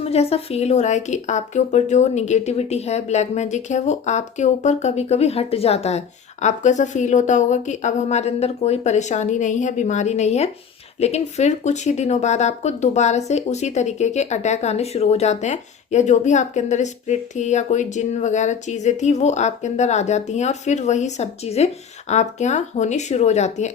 Friends मुझे ऐसा feel हो रहा है कि आपके ऊपर जो निगेटिविटी है, ब्लैक मैजिक है, वो आपके ऊपर कभी कभी हट जाता है। आपको ऐसा फील होता होगा कि अब हमारे अंदर कोई परेशानी नहीं है, बीमारी नहीं है, लेकिन फिर कुछ ही दिनों बाद आपको दोबारा से उसी तरीके के अटैक आने शुरू हो जाते हैं, या जो भी आपके अंदर स्पिरिट थी या कोई जिन वगैरह चीज़ें थी वो आपके अंदर आ जाती हैं और फिर वही सब चीज़ें आपके यहाँ होनी शुरू हो जाती हैं।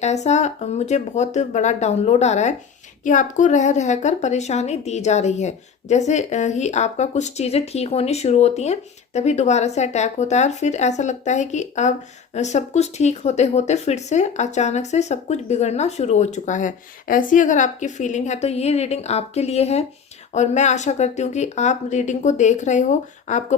ऐसा मुझे बहुत बड़ा डाउनलोड आ रहा है कि आपको रह रह कर परेशानी दी जा रही है। जैसे ही आपका कुछ चीज़ें ठीक होनी शुरू होती हैं तभी दोबारा से अटैक होता है और फिर ऐसा लगता है कि अब सब कुछ ठीक होते होते फिर से अचानक से सब कुछ बिगड़ना शुरू हो चुका है। ऐसी अगर आपकी फीलिंग है तो ये रीडिंग आपके लिए है और मैं आशा करती हूँ कि आप रीडिंग को देख रहे हो, आपको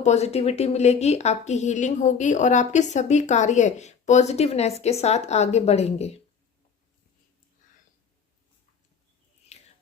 पॉजिटिविटी मिलेगी, आपकी हीलिंग होगी और आपके सभी कार्य पॉजिटिवनेस के साथ आगे बढ़ेंगे।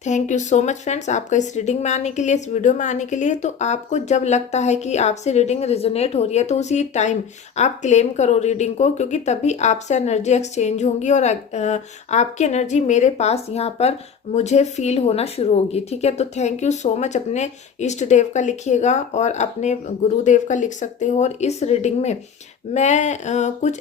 Thank you so much friends आपका इस रीडिंग में आने के लिए, इस वीडियो में आने के लिए। तो आपको जब लगता है कि आपसे रीडिंग रिजोनेट हो रही है तो उसी टाइम आप क्लेम करो रीडिंग को, क्योंकि तभी आपसे एनर्जी एक्सचेंज होंगी और आपकी एनर्जी मेरे पास यहाँ पर मुझे फील होना शुरू होगी। ठीक है, तो थैंक यू सो मच। अपने इष्ट देव का लिखिएगा और अपने गुरुदेव का लिख सकते हो। और इस रीडिंग में मैं कुछ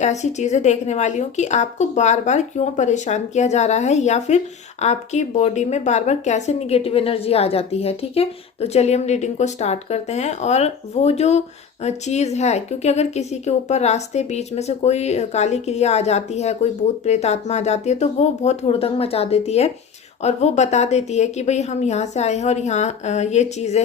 ऐसी चीज़ें देखने वाली हूँ कि आपको बार बार क्यों परेशान किया जा रहा है या फिर आपकी बॉडी में बार बार कैसे निगेटिव एनर्जी आ जाती है। ठीक है, तो चलिए हम रीडिंग को स्टार्ट करते हैं। और वो जो चीज़ है, क्योंकि अगर किसी के ऊपर रास्ते बीच में से कोई काली क्रिया आ जाती है, कोई भूत प्रेत आत्मा आ जाती है, तो वो बहुत हुड़दंग मचा देती है और वो बता देती है कि भाई हम यहाँ से आए हैं और यहाँ ये चीज़ें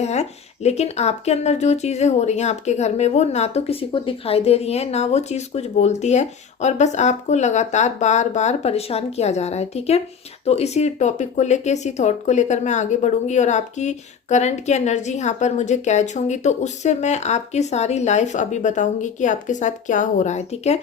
हैं। लेकिन आपके अंदर जो चीज़ें हो रही हैं आपके घर में, वो ना तो किसी को दिखाई दे रही हैं, ना वो चीज़ कुछ बोलती है, और बस आपको लगातार बार बार परेशान किया जा रहा है। ठीक है, तो इसी टॉपिक को लेके, इसी थॉट को लेकर मैं आगे बढ़ूंगी और आपकी करंट की एनर्जी यहाँ पर मुझे कैच होंगी, तो उससे मैं आपकी सारी लाइफ अभी बताऊंगी कि आपके साथ क्या हो रहा है। ठीक है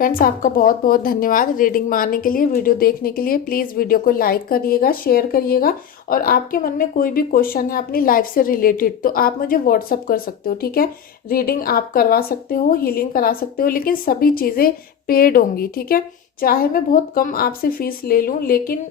फ्रेंड्स, आपका बहुत बहुत धन्यवाद रीडिंग में आने के लिए, वीडियो देखने के लिए। प्लीज़ वीडियो को लाइक करिएगा, शेयर करिएगा, और आपके मन में कोई भी क्वेश्चन है अपनी लाइफ से रिलेटेड तो आप मुझे व्हाट्सअप कर सकते हो। ठीक है, रीडिंग आप करवा सकते हो, हीलिंग करा सकते हो, लेकिन सभी चीज़ें पेड होंगी। ठीक है, चाहे मैं बहुत कम आपसे फीस ले लूँ, लेकिन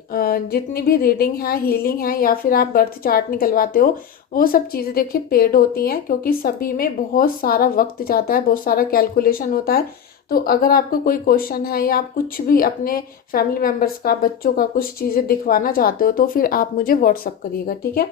जितनी भी रीडिंग है, हीलिंग है, या फिर आप बर्थ चार्ट निकलवाते हो, वो सब चीज़ें देखिए पेड होती हैं, क्योंकि सभी में बहुत सारा वक्त जाता है, बहुत सारा कैलकुलेशन होता है। तो अगर आपको कोई क्वेश्चन है या आप कुछ भी अपने फैमिली मेम्बर्स का, बच्चों का कुछ चीज़ें दिखवाना चाहते हो तो फिर आप मुझे व्हाट्सअप करिएगा। ठीक है,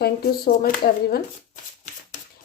thank you so much everyone.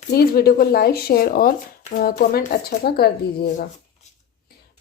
Please video को लाइक, शेयर और कमेंट अच्छा सा कर दीजिएगा।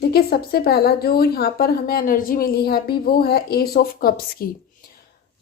देखिए, सबसे पहला जो यहाँ पर हमें एनर्जी मिली है अभी, वो है एस ऑफ कप्स की।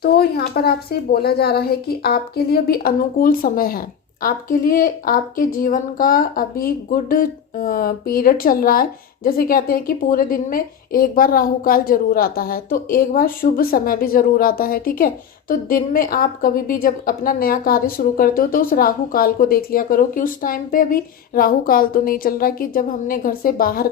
तो यहाँ पर आपसे बोला जा रहा है कि आपके लिए अभी अनुकूल समय है, आपके लिए आपके जीवन का अभी गुड पीरियड चल रहा है। जैसे कहते हैं कि पूरे दिन में एक बार राहु काल जरूर आता है, तो एक बार शुभ समय भी जरूर आता है। ठीक है, तो दिन में आप कभी भी जब अपना नया कार्य शुरू करते हो तो उस राहु काल को देख लिया करो कि उस टाइम पे अभी राहु काल तो नहीं चल रहा, कि जब हमने घर से बाहर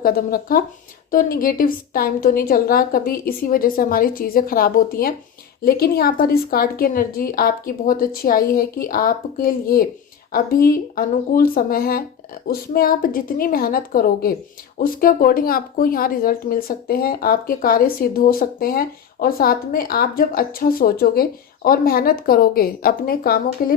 कदम रखा तो निगेटिव टाइम तो नहीं चल रहा, कभी इसी वजह से हमारी चीज़ें खराब होती हैं। लेकिन यहाँ पर इस कार्ड की एनर्जी आपकी बहुत अच्छी आई है कि आपके लिए अभी अनुकूल समय है। उसमें आप जितनी मेहनत करोगे उसके अकॉर्डिंग आपको यहाँ रिजल्ट मिल सकते हैं, आपके कार्य सिद्ध हो सकते हैं। और साथ में आप जब अच्छा सोचोगे और मेहनत करोगे, अपने कामों के लिए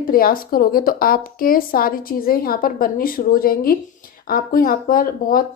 प्रयास करोगे, तो आपके सारी चीज़ें यहाँ पर बननी शुरू हो जाएंगी। आपको यहाँ पर बहुत,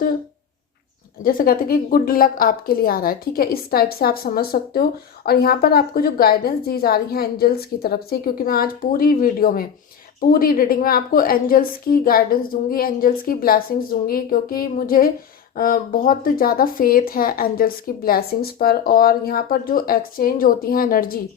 जैसे कहते हैं कि गुड लक आपके लिए आ रहा है। ठीक है, इस टाइप से आप समझ सकते हो। और यहाँ पर आपको जो गाइडेंस दी जा रही है एंजल्स की तरफ से, क्योंकि मैं आज पूरी वीडियो में, पूरी रीडिंग में आपको एंजल्स की गाइडेंस दूंगी, एंजल्स की ब्लेसिंग्स दूंगी, क्योंकि मुझे बहुत ज़्यादा फेथ है एंजल्स की ब्लेसिंग्स पर। और यहाँ पर जो एक्सचेंज होती है एनर्जी,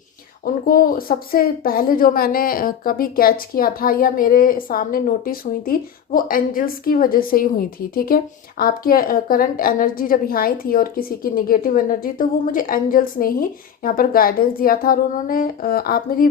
उनको सबसे पहले जो मैंने कभी कैच किया था या मेरे सामने नोटिस हुई थी, वो एंजल्स की वजह से ही हुई थी। ठीक है, आपकी करंट एनर्जी जब यहाँ आई थी और किसी की निगेटिव एनर्जी, तो वो मुझे एंजल्स ने ही यहाँ पर गाइडेंस दिया था। और उन्होंने आप मेरी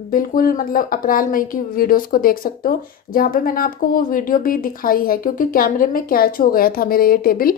बिल्कुल मतलब अप्रैल मई की वीडियोस को देख सकते हो, जहाँ पे मैंने आपको वो वीडियो भी दिखाई है, क्योंकि कैमरे में कैच हो गया था मेरे ये टेबल,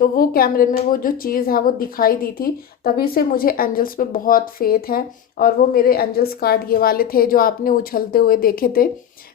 तो वो कैमरे में वो जो चीज़ है वो दिखाई दी थी। तभी से मुझे एंजल्स पे बहुत फेथ है। और वो मेरे एंजल्स कार्ड ये वाले थे जो आपने उछलते हुए देखे थे,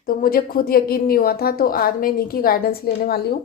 तो मुझे खुद यकीन नहीं हुआ था। तो आज मैं इन्हीं की गाइडेंस लेने वाली हूँ।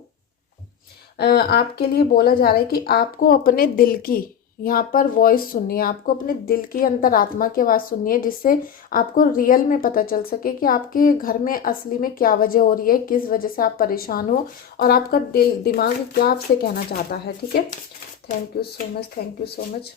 आपके लिए बोला जा रहा है कि आपको अपने दिल की यहाँ पर वॉइस सुननी है, आपको अपने दिल की अंतरात्मा की आवाज़ सुननी है, जिससे आपको रियल में पता चल सके कि आपके घर में असली में क्या वजह हो रही है, किस वजह से आप परेशान हो और आपका दिल दिमाग क्या आपसे कहना चाहता है। ठीक है, thank you so much, thank you so much.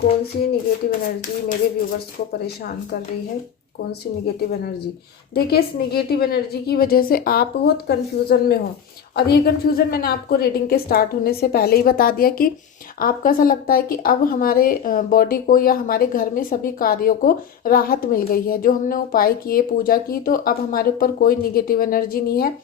कौन सी निगेटिव एनर्जी मेरे व्यूवर्स को परेशान कर रही है, कौन सी निगेटिव एनर्जी? देखिए, इस निगेटिव एनर्जी की वजह से आप बहुत कन्फ्यूज़न में हो, और ये कन्फ्यूज़न मैंने आपको रीडिंग के स्टार्ट होने से पहले ही बता दिया कि आपको ऐसा लगता है कि अब हमारे बॉडी को या हमारे घर में सभी कार्यों को राहत मिल गई है। जो हमने उपाय किए, पूजा की, तो अब हमारे ऊपर कोई निगेटिव एनर्जी नहीं है।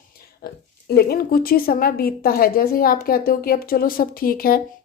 लेकिन कुछ ही समय बीतता है, जैसे आप कहते हो कि अब चलो सब ठीक है,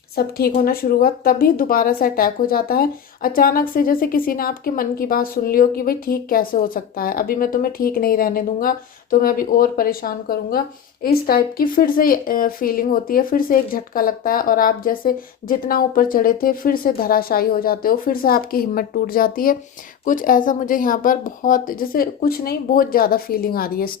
सब ठीक होना शुरू हुआ, तभी दोबारा से अटैक हो जाता है अचानक से। जैसे किसी ने आपके मन की बात सुन ली हो कि भाई ठीक कैसे हो सकता है, अभी मैं तुम्हें ठीक नहीं रहने दूंगा, तो मैं अभी और परेशान करूंगा। इस टाइप की फिर से फीलिंग होती है, फिर से एक झटका लगता है और आप जैसे जितना ऊपर चढ़े थे फिर से धराशायी हो जाते हो, फिर से आपकी हिम्मत टूट जाती है। कुछ ऐसा मुझे यहाँ पर बहुत, जैसे कुछ नहीं, बहुत ज़्यादा फीलिंग आ रही है इस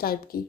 टाइप की।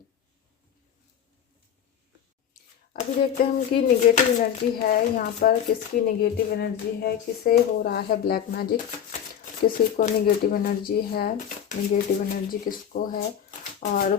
अभी देखते हैं हम कि निगेटिव एनर्जी है यहाँ पर, किसकी निगेटिव एनर्जी है, किसे हो रहा है ब्लैक मैजिक, किसी को निगेटिव एनर्जी है, निगेटिव एनर्जी किसको है, और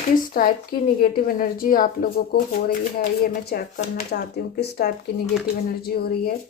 किस टाइप की निगेटिव एनर्जी आप लोगों को हो रही है, ये मैं चेक करना चाहती हूँ। किस टाइप की निगेटिव एनर्जी हो रही है?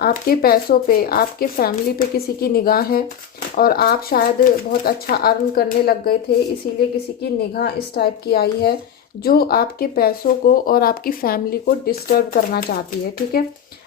आपके पैसों पे, आपके फैमिली पे किसी की निगाह है, और आप शायद बहुत अच्छा अर्न करने लग गए थे, इसीलिए किसी की निगाह इस टाइप की आई है जो आपके पैसों को और आपकी फैमिली को डिस्टर्ब करना चाहती है। ठीक है,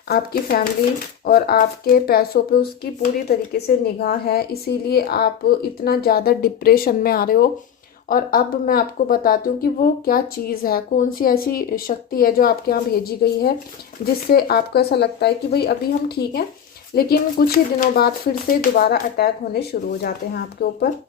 आपकी फैमिली और आपके पैसों पे उसकी पूरी तरीके से निगाह है, इसीलिए आप इतना ज़्यादा डिप्रेशन में आ रहे हो। और अब मैं आपको बताती हूँ कि वो क्या चीज़ है, कौन सी ऐसी शक्ति है जो आपके यहाँ भेजी गई है, जिससे आपको ऐसा लगता है कि भाई अभी हम ठीक हैं, लेकिन कुछ ही दिनों बाद फिर से दोबारा अटैक होने शुरू हो जाते हैं आपके ऊपर।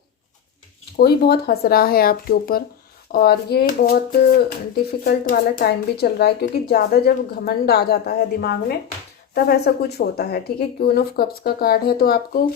कोई बहुत हंस रहा है आपके ऊपर, और ये बहुत डिफ़िकल्ट वाला टाइम भी चल रहा है, क्योंकि ज़्यादा जब घमंड आ जाता है दिमाग में तब ऐसा कुछ होता है। ठीक है, क्वीन ऑफ कप्स का कार्ड है, तो आपको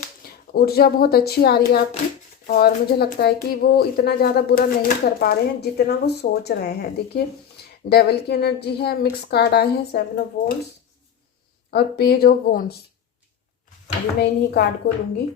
ऊर्जा बहुत अच्छी आ रही है आपकी, और मुझे लगता है कि वो इतना ज़्यादा बुरा नहीं कर पा रहे हैं जितना वो सोच रहे हैं। देखिए, डेविल की एनर्जी है, मिक्स कार्ड आए हैं, 7 ऑफ वॉन्ड्स और पेज ऑफ वॉन्ड्स। अभी मैं इन्हीं कार्ड को लूँगी।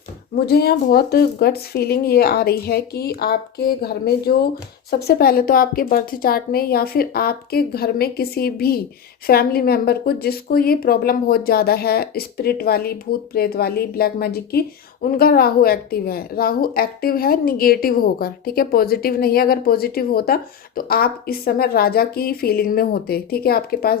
मुझे यहाँ बहुत गट्स फीलिंग ये आ रही है कि आपके घर में जो, सबसे पहले तो आपके बर्थ चार्ट में या फिर आपके घर में किसी भी फैमिली मेंबर को जिसको ये प्रॉब्लम बहुत ज़्यादा है, स्पिरिट वाली, भूत प्रेत वाली, ब्लैक मैजिक की, उनका राहु एक्टिव है। राहु एक्टिव है निगेटिव होकर, ठीक है, पॉजिटिव नहीं है। अगर पॉजिटिव होता तो आप इस समय राजा की फीलिंग में होते। ठीक है, आपके पास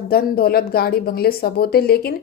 धन दौलत गाड़ी बंगले सब होते, लेकिन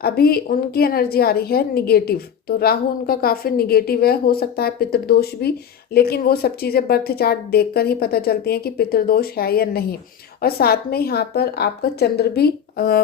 अभी उनकी एनर्जी आ रही है निगेटिव। तो राहु उनका काफ़ी निगेटिव है, हो सकता है पितृदोष भी, लेकिन वो सब चीज़ें बर्थ चार्ट देखकर ही पता चलती हैं कि पितृदोष है या नहीं। और साथ में यहाँ पर आपका चंद्र भी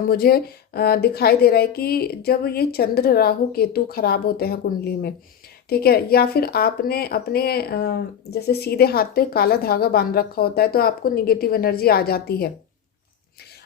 मुझे दिखाई दे रहा है कि जब ये चंद्र राहु केतु खराब होते हैं कुंडली में, ठीक है, या फिर आपने अपने जैसे सीधे हाथ पे काला धागा बांध रखा होता है तो आपको निगेटिव एनर्जी आ जाती है।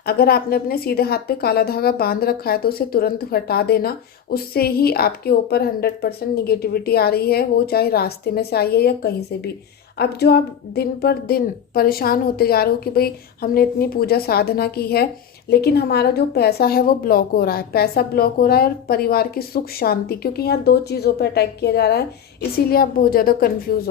अगर आपने अपने सीधे हाथ पे काला धागा बांध रखा है तो उसे तुरंत हटा देना, उससे ही आपके ऊपर 100% निगेटिविटी आ रही है, वो चाहे रास्ते में से आई है या कहीं से भी। अब जो आप दिन पर दिन परेशान होते जा रहे हो कि भाई हमने इतनी पूजा साधना की है, लेकिन हमारा जो पैसा है वो ब्लॉक हो रहा है, पैसा ब्लॉक हो रहा है, और परिवार की सुख शांति, क्योंकि यहाँ दो चीज़ों पर अटैक किया जा रहा है, इसीलिए आप बहुत ज़्यादा कन्फ्यूज़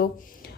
हो।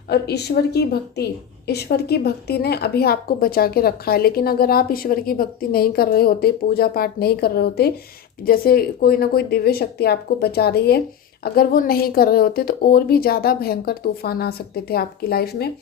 और ईश्वर की भक्ति ने अभी आपको बचा के रखा है, लेकिन अगर आप ईश्वर की भक्ति नहीं कर रहे होते, पूजा पाठ नहीं कर रहे होते, जैसे कोई ना कोई दिव्य शक्ति आपको बचा रही है, अगर वो नहीं कर रहे होते तो और भी ज़्यादा भयंकर तूफान आ सकते थे आपकी लाइफ में।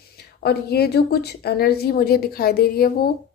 और ये जो कुछ एनर्जी मुझे दिखाई दे रही है वो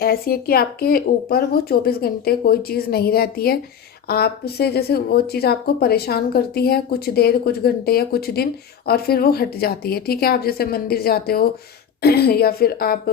ऐसी है कि आपके ऊपर वो 24 घंटे कोई चीज़ नहीं रहती है, आपसे जैसे वो चीज़ आपको परेशान करती है कुछ देर, कुछ घंटे या कुछ दिन, और फिर वो हट जाती है। ठीक है, आप जैसे मंदिर जाते हो या फिर आप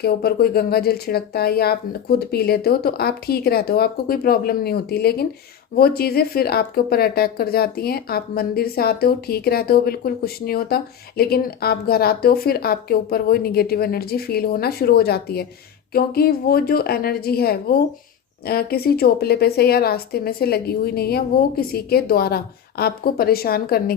के ऊपर कोई गंगा जल छिड़कता है या आप खुद पी लेते हो तो आप ठीक रहते हो, आपको कोई प्रॉब्लम नहीं होती, लेकिन वो चीज़ें फिर आपके ऊपर अटैक कर जाती हैं। आप मंदिर से आते हो, ठीक रहते हो, बिल्कुल कुछ नहीं होता, लेकिन आप घर आते हो फिर आपके ऊपर वही निगेटिव एनर्जी फील होना शुरू हो जाती है, क्योंकि वो जो एनर्जी है वो किसी चोपले पे से या रास्ते में से लगी हुई नहीं है, वो किसी के द्वारा आपको परेशान करने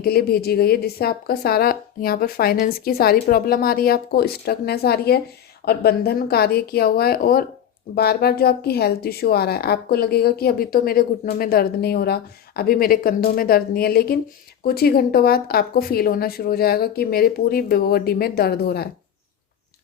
के लिए भेजी गई है, जिससे आपका सारा यहाँ पर फाइनेंस की सारी प्रॉब्लम आ रही है, आपको स्ट्रकनेस आ रही है और बंधन कार्य किया हुआ है। और बार बार जो आपकी हेल्थ इशू आ रहा है, आपको लगेगा कि अभी तो मेरे घुटनों में दर्द नहीं हो रहा, अभी मेरे कंधों में दर्द नहीं है, लेकिन कुछ ही घंटों बाद आपको फील होना शुरू हो जाएगा कि मेरे पूरी बॉडी में दर्द हो रहा है।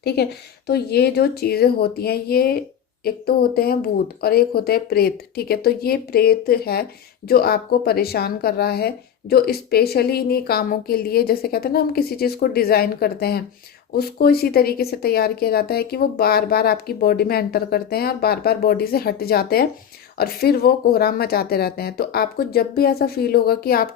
ठीक है, तो ये जो चीज़ें होती हैं, ये एक तो होते हैं भूत और एक होते हैं प्रेत। ठीक है, तो ये प्रेत है जो आपको परेशान कर रहा है, जो स्पेशली इन्हीं कामों के लिए, जैसे कहते हैं ना हम किसी चीज़ को डिज़ाइन करते हैं, उसको इसी तरीके से तैयार किया जाता है कि वो बार बार आपकी बॉडी में एंटर करते हैं और बार बार बॉडी से हट जाते हैं और फिर वो कोहराम मचाते रहते हैं। तो आपको जब भी ऐसा फील होगा कि आप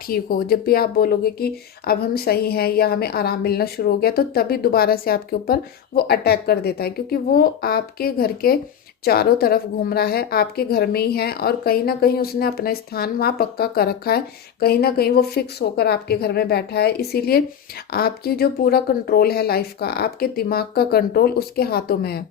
ठीक हो, जब भी आप बोलोगे कि अब हम सही हैं या हमें आराम मिलना शुरू हो गया, तो तभी दोबारा से आपके ऊपर वो अटैक कर देता है, क्योंकि वो आपके घर के चारों तरफ घूम रहा है, आपके घर में ही है और कहीं ना कहीं उसने अपना स्थान वहाँ पक्का कर रखा है, कहीं ना कहीं वो फिक्स होकर आपके घर में बैठा है। इसीलिए आपकी जो पूरा कंट्रोल है लाइफ का, आपके दिमाग का कंट्रोल उसके हाथों में है।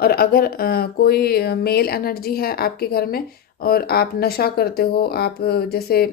और अगर कोई मेल एनर्जी है आपके घर में और आप नशा करते हो, आप जैसे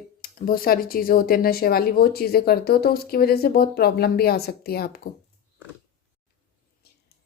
बहुत सारी चीज़ें होती हैं नशे वाली, वो चीज़ें करते हो, तो उसकी वजह से बहुत प्रॉब्लम भी आ सकती है आपको।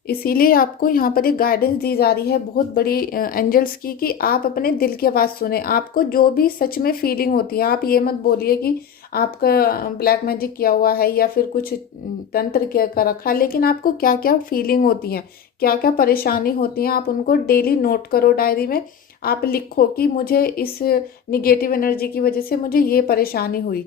इसीलिए आपको यहाँ पर एक गाइडेंस दी जा रही है बहुत बड़ी एंजल्स की, कि आप अपने दिल की आवाज़ सुने। आपको जो भी सच में फीलिंग होती है, आप ये मत बोलिए कि आपका ब्लैक मैजिक किया हुआ है या फिर कुछ तंत्र किया कर रखा है, लेकिन आपको क्या क्या फीलिंग होती है, क्या क्या परेशानी होती है, आप उनको डेली नोट करो डायरी में। आप लिखो कि मुझे इस निगेटिव एनर्जी की वजह से मुझे ये परेशानी हुई।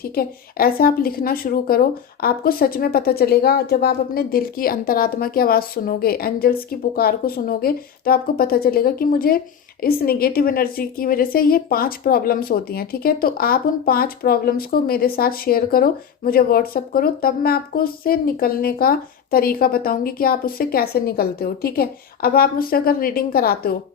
ठीक है, ऐसा आप लिखना शुरू करो। आपको सच में पता चलेगा, जब आप अपने दिल की अंतरात्मा की आवाज़ सुनोगे, एंजल्स की पुकार को सुनोगे, तो आपको पता चलेगा कि मुझे इस नेगेटिव एनर्जी की वजह से ये 5 प्रॉब्लम्स होती हैं। ठीक है, तो आप उन 5 प्रॉब्लम्स को मेरे साथ शेयर करो, मुझे व्हाट्सअप करो, तब मैं आपको उससे निकलने का तरीका बताऊंगी कि आप उससे कैसे निकलते हो। ठीक है, अब आप मुझसे अगर रीडिंग कराते हो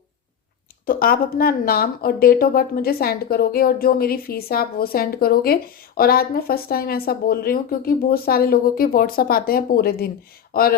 तो आप अपना नाम और डेट ऑफ बर्थ मुझे सेंड करोगे और जो मेरी फीस है आप वो सेंड करोगे। और आज मैं फर्स्ट टाइम ऐसा बोल रही हूँ क्योंकि बहुत सारे लोगों के व्हाट्सअप आते हैं पूरे दिन और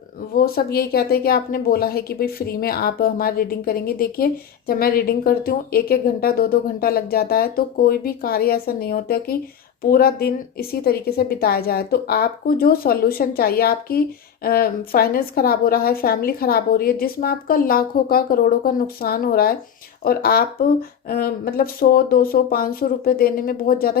वो सब यही कहते हैं कि आपने बोला है कि भाई फ्री में आप हमारी रीडिंग करेंगे। देखिए, जब मैं रीडिंग करती हूँ 1-1 घंटा 2-2 घंटा लग जाता है, तो कोई भी कार्य ऐसा नहीं होता कि पूरा दिन इसी तरीके से बिताया जाए। तो आपको जो सॉल्यूशन चाहिए, आपकी फाइनेंस खराब हो रहा है, फैमिली खराब हो रही है, जिसमें आपका लाखों का करोड़ों का नुकसान हो रहा है और आप मतलब 100 200 500 रुपये देने में बहुत ज़्यादा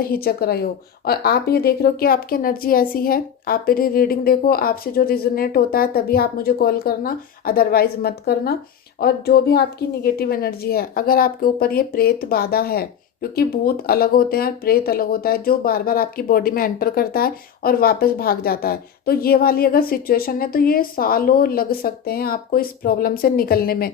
हिचक रहे हो और आप ये देख रहे हो कि आपकी एनर्जी ऐसी है, आप मेरी रीडिंग देखो, आपसे जो रिजोनेट होता है तभी आप मुझे कॉल करना, अदरवाइज मत करना। और जो भी आपकी निगेटिव एनर्जी है, अगर आपके ऊपर ये प्रेत बाधा है, क्योंकि भूत अलग होते हैं और प्रेत अलग होता है, जो बार बार आपकी बॉडी में एंटर करता है और वापस भाग जाता है, तो ये वाली अगर सिचुएशन है तो ये सालों लग सकते हैं आपको इस प्रॉब्लम से निकलने में,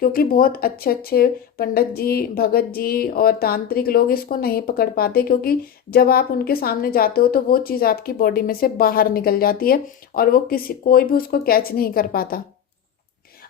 क्योंकि बहुत अच्छे अच्छे पंडित जी, भगत जी और तांत्रिक लोग इसको नहीं पकड़ पाते, क्योंकि जब आप उनके सामने जाते हो तो वो चीज़ आपकी बॉडी में से बाहर निकल जाती है और वो कोई भी उसको कैच नहीं कर पाता।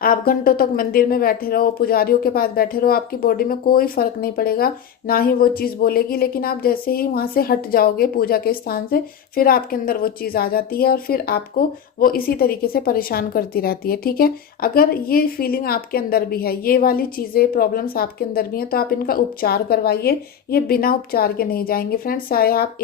आप घंटों तक मंदिर में बैठे रहो, पुजारियों के पास बैठे रहो, आपकी बॉडी में कोई फर्क नहीं पड़ेगा, ना ही वो चीज़ बोलेगी। लेकिन आप जैसे ही वहाँ से हट जाओगे पूजा के स्थान से, फिर आपके अंदर वो चीज़ आ जाती है और फिर आपको वो इसी तरीके से परेशान करती रहती है। ठीक है, अगर ये फीलिंग आपके अंदर भी है, ये वाली चीज़ें प्रॉब्लम्स आपके अंदर भी हैं, तो आप इनका उपचार करवाइए। ये बिना उपचार के नहीं जाएंगे फ्रेंड्स, चाहे आप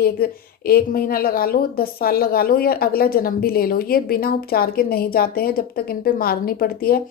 एक महीना लगा लो, 10 साल लगा लो या अगला जन्म भी ले लो, ये बिना उपचार के नहीं जाते हैं। जब तक इन पे मार नहीं पड़ती है,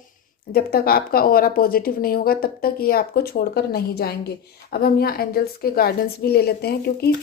जब तक आपका ऑरा पॉजिटिव नहीं होगा, तब तक ये आपको छोड़कर नहीं जाएंगे। अब हम यहाँ एंजल्स के गाइडेंस भी ले लेते हैं, क्योंकि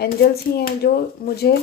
एंजल्स ही हैं जो मुझे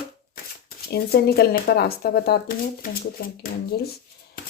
इनसे निकलने का रास्ता बताती हैं। Thank you angels.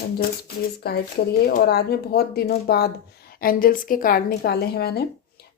Angels please guide करिए। और आज मैं बहुत दिनों बाद एंजल्स के कार्ड निकाले हैं मैंने,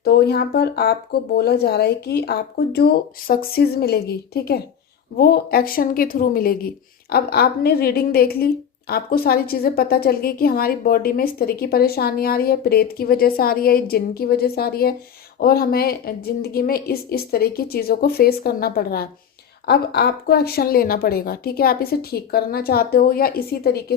तो यहाँ पर आपको बोला जा रहा है कि आपको जो सक्सेस मिलेगी, ठीक है, वो एक्शन के थ्रू मिलेगी। अब आपने रीडिंग देख ली, आपको सारी चीज़ें पता चल गई कि हमारी बॉडी में इस तरह की परेशानी आ रही है, प्रेत की वजह से आ रही है, जिन की वजह से आ रही है और हमें ज़िंदगी में इस तरह की चीज़ों को फेस करना पड़ रहा है। अब आपको एक्शन लेना पड़ेगा। ठीक है, आप इसे ठीक करना चाहते हो या इसी तरीके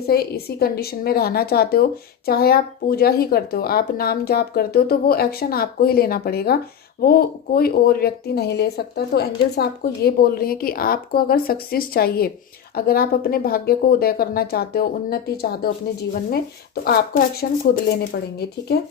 से इसी कंडीशन में रहना चाहते हो, चाहे आप पूजा ही करते हो, आप नाम जाप करते हो, तो वो एक्शन आपको ही लेना पड़ेगा, वो कोई और व्यक्ति नहीं ले सकता। तो एंजल्स आपको ये बोल रही हैं कि आपको अगर सक्सेस चाहिए, अगर आप अपने भाग्य को उदय करना चाहते हो, उन्नति चाहते हो अपने जीवन में, तो आपको एक्शन खुद लेने पड़ेंगे। ठीक है,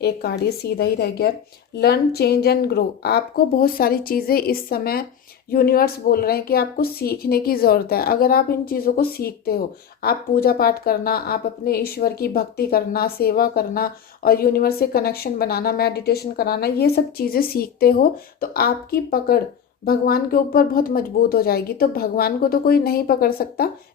एक कार्ड ये सीधा ही रह गया। Learn, change and grow. आपको बहुत सारी चीज़ें इस समय यूनिवर्स बोल रहे हैं कि आपको सीखने की ज़रूरत है। अगर आप इन चीज़ों को सीखते हो, आप पूजा पाठ करना, आप अपने ईश्वर की भक्ति करना, सेवा करना और यूनिवर्स से कनेक्शन बनाना, मेडिटेशन कराना, ये सब चीज़ें सीखते हो तो आपकी पकड़ भगवान के ऊपर बहुत मजबूत हो जाएगी। तो भगवान को तो कोई नहीं पकड़ सकता,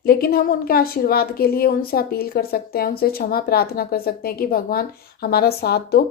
लेकिन हम उनके आशीर्वाद के लिए उनसे अपील कर सकते हैं, उनसे क्षमा प्रार्थना कर सकते हैं कि भगवान हमारा साथ दो।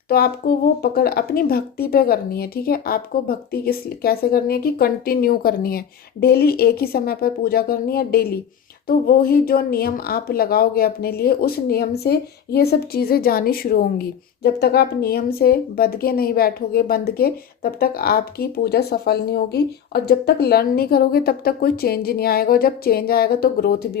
तो आपको वो पकड़ अपनी भक्ति पे करनी है, ठीक है। आपको भक्ति कैसे करनी है कि कंटिन्यू करनी है, डेली एक ही समय पर पूजा करनी है डेली। तो वो ही जो नियम आप लगाओगे अपने लिए, उस नियम से ये सब चीज़ें जानी शुरू होंगी। जब तक आप नियम से बंध के नहीं बैठोगे, बंध के, तब तक आपकी पूजा सफल नहीं होगी। और जब तक लर्न नहीं करोगे तब तक कोई चेंज नहीं आएगा, और जब चेंज आएगा तो ग्रोथ भी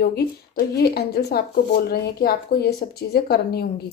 होगी। तो ये एंजल्स आपको बोल रहे हैं कि आपको ये सब चीज़ें करनी होंगी।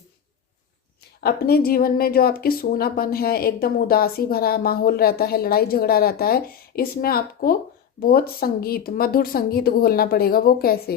अपने जीवन में जो आपकी सूनापन है, एकदम उदासी भरा माहौल रहता है, लड़ाई झगड़ा रहता है, इसमें आपको बहुत संगीत, मधुर संगीत घोलना पड़ेगा। वो कैसे?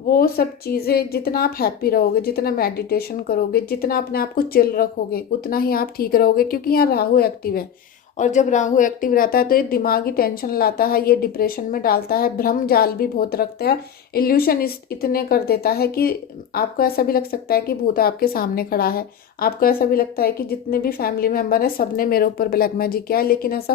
वो सब चीज़ें जितना आप हैप्पी रहोगे, जितना मेडिटेशन करोगे, जितना अपने आप को चिल रखोगे, उतना ही आप ठीक रहोगे। क्योंकि यहाँ राहु एक्टिव है, और जब राहु एक्टिव रहता है तो ये दिमागी टेंशन लाता है, ये डिप्रेशन में डालता है, भ्रम जाल भी बहुत रखता है, इल्यूशन इतने कर देता है कि आपको ऐसा भी लग सकता है कि भूत आपके सामने खड़ा है। आपको ऐसा भी लगता है कि जितने भी फैमिली मेम्बर हैं सब ने मेरे ऊपर ब्लैक मैजिक किया है, लेकिन ऐसा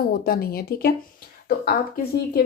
होता नहीं है, ठीक है। तो आप किसी के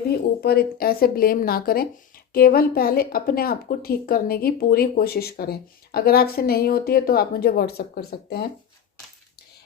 भी ऊपर ऐसे ब्लेम ना करें, केवल पहले अपने आप को ठीक करने की पूरी कोशिश करें। अगर आपसे नहीं होती है तो आप मुझे व्हाट्सअप कर सकते हैं।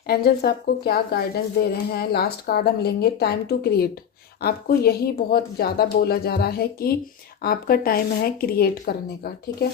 एंजल्स आपको क्या गाइडेंस दे रहे हैं, लास्ट कार्ड हम लेंगे, टाइम टू क्रिएट। आपको यही बहुत ज़्यादा बोला जा रहा है कि आपका टाइम है क्रिएट करने का, ठीक है।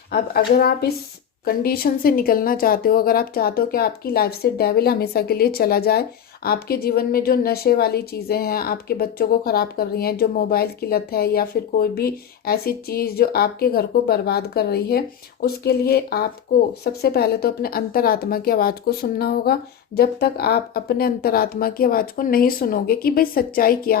अब अगर आप इस कंडीशन से निकलना चाहते हो, अगर आप चाहते हो कि आपकी लाइफ से डेविल हमेशा के लिए चला जाए, आपके जीवन में जो नशे वाली चीज़ें हैं आपके बच्चों को ख़राब कर रही हैं, जो मोबाइल की लत है या फिर कोई भी ऐसी चीज़ जो आपके घर को बर्बाद कर रही है, उसके लिए आपको सबसे पहले तो अपने अंतरात्मा की आवाज़ को सुनना होगा। जब तक आप अपने अंतरात्मा की आवाज़ को नहीं सुनोगे कि भाई सच्चाई क्या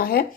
है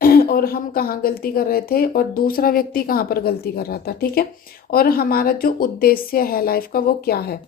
और हम कहाँ गलती कर रहे थे और दूसरा व्यक्ति कहाँ पर गलती कर रहा था, ठीक है, और हमारा जो उद्देश्य है लाइफ का वो क्या है।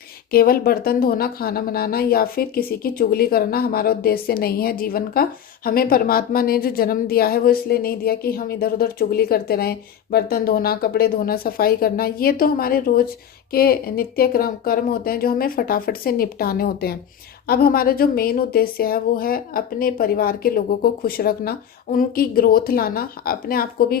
केवल बर्तन धोना, खाना बनाना या फिर किसी की चुगली करना हमारा उद्देश्य नहीं है जीवन का। हमें परमात्मा ने जो जन्म दिया है वो इसलिए नहीं दिया कि हम इधर उधर चुगली करते रहें। बर्तन धोना, कपड़े धोना, सफाई करना, ये तो हमारे रोज के नित्य कर्म होते हैं जो हमें फटाफट से निपटाने होते हैं। अब हमारा जो मेन उद्देश्य है वो है अपने परिवार के लोगों को खुश रखना, उनकी ग्रोथ लाना, अपने आप को भी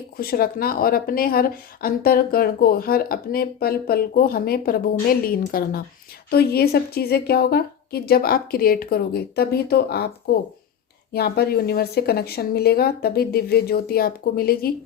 खुश रखना और अपने हर अंतर्गण को, हर अपने पल पल को हमें प्रभु में लीन करना। तो ये सब चीज़ें क्या होगा कि जब आप क्रिएट करोगे तभी तो आपको यहाँ पर यूनिवर्स से कनेक्शन मिलेगा, तभी दिव्य ज्योति आपको मिलेगी,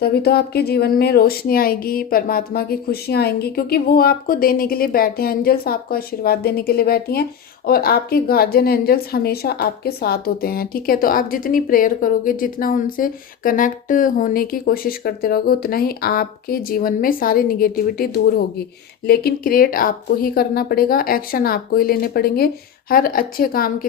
तभी तो आपके जीवन में रोशनी आएगी, परमात्मा की खुशियाँ आएंगी, क्योंकि वो आपको देने के लिए बैठे हैं। एंजल्स आपको आशीर्वाद देने के लिए बैठी हैं और आपके गार्जियन एंजल्स हमेशा आपके साथ होते हैं, ठीक है। तो आप जितनी प्रेयर करोगे, जितना उनसे कनेक्ट होने की कोशिश करते रहोगे, उतना ही आपके जीवन में सारी निगेटिविटी दूर होगी। लेकिन क्रिएट आपको ही करना पड़ेगा, एक्शन आपको ही लेने पड़ेंगे, हर अच्छे काम के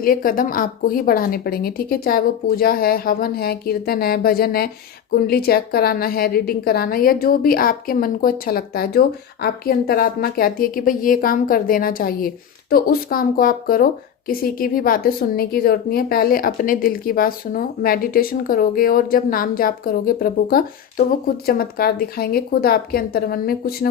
लिए कदम आपको ही बढ़ाने पड़ेंगे, ठीक है। चाहे वो पूजा है, हवन है, कीर्तन है, भजन है, कुंडली चेक कराना है, रीडिंग कराना, या जो भी आपके मन को अच्छा लगता है, जो आपकी अंतरात्मा कहती है कि भाई ये काम कर देना चाहिए, तो उस काम को आप करो। किसी की भी बातें सुनने की जरूरत नहीं है, पहले अपने दिल की बात सुनो। मेडिटेशन करोगे और जब नाम जाप करोगे प्रभु का, तो वो खुद चमत्कार दिखाएंगे, खुद आपके अंतर्मन में कुछ ना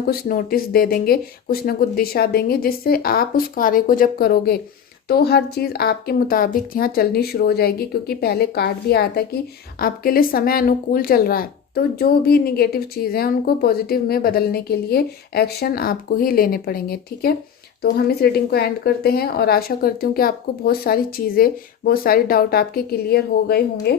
कुछ नोटिस दे देंगे, कुछ ना कुछ दिशा देंगे, जिससे आप उस कार्य को जब करोगे तो हर चीज़ आपके मुताबिक यहाँ चलनी शुरू हो जाएगी। क्योंकि पहले कार्ड भी आया था कि आपके लिए समय अनुकूल चल रहा है, तो जो भी निगेटिव चीज़ें हैं उनको पॉजिटिव में बदलने के लिए एक्शन आपको ही लेने पड़ेंगे, ठीक है। तो हम इस रीडिंग को एंड करते हैं और आशा करती हूँ कि आपको बहुत सारी चीज़ें, बहुत सारी डाउट आपके क्लियर हो गए होंगे।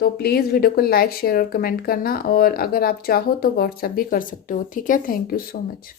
तो प्लीज़ वीडियो को लाइक, शेयर और कमेंट करना, और अगर आप चाहो तो व्हाट्सएप भी कर सकते हो, ठीक है। Thank you so much.